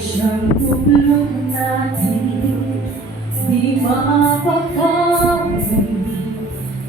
siyang buklod natin, di mapapawin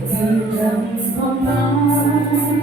ilang paman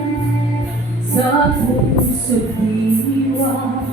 sa puso't diwa.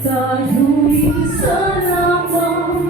Tayo'y isa lamang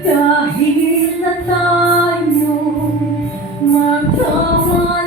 kahit na tayo magkamalay.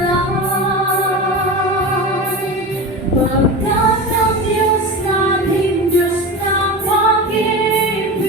Pagkat ang Diyos natin, Diyos ng pag-ibig,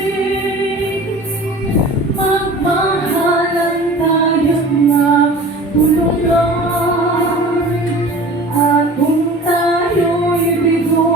magmahalan tayo't magtulungan. At kung tayo'y bigo,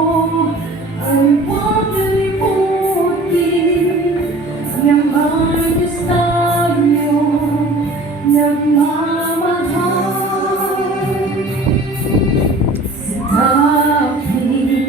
ay huwag limutin na may Diyos tayo nagmamahal. Sikapin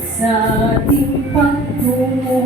sa ating pagtungo,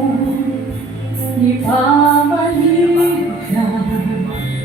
ipamalig ka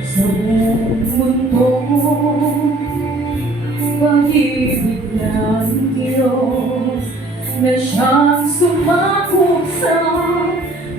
sa buong mundo. Pag-ibig ng Diyos na siyang sumakop sa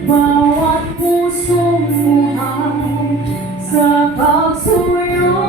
bawat pusong muhang sa pagsuyo.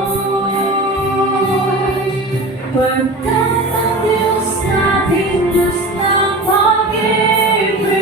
Pagkat ang Diyos natin, Diyos ng pag-ibig,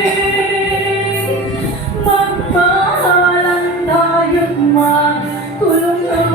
magmahalan tayo't magtulungan.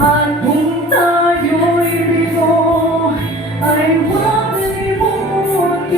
At kung tayo'y bigo, ay huwag limutin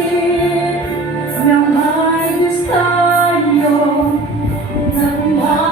na may Diyos tayo nagmamahal.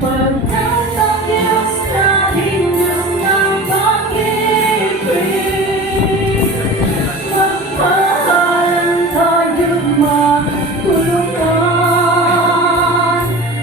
Pagkat ang Diyos natin, Diyos ng pag-ibig, magmahalan tayo't magtulungan.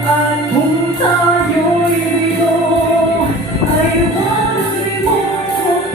At kung tayo'y bigo, ay huwag limutin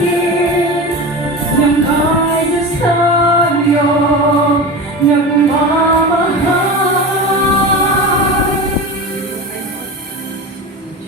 na may Diyos tayo nagmamahal.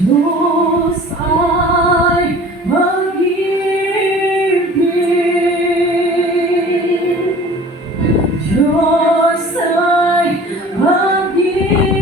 Diyos ay pag-ibig. Diyos ay pag-ibig.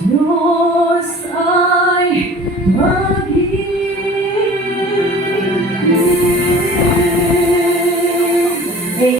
Diyos ay pag-ibig.